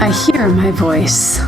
I hear my voice.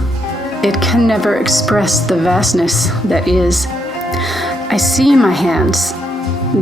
It can never express the vastness that is. I see my hands.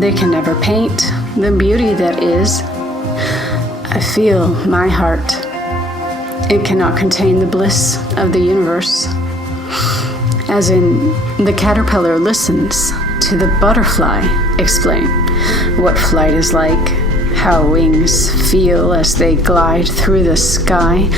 They can never paint the beauty that is. I feel my heart. It cannot contain the bliss of the universe. As in, the caterpillar listens to the butterfly explain what flight is like, how wings feel as they glide through the sky,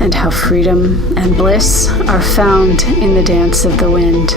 and how freedom and bliss are found in the dance of the wind.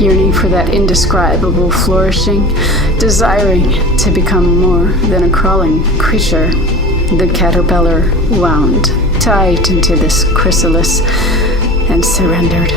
Yearning for that indescribable flourishing, desiring to become more than a crawling creature, the caterpillar wound tight into this chrysalis and surrendered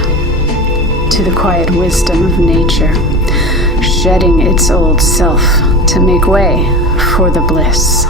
to the quiet wisdom of nature, shedding its old self to make way for the bliss.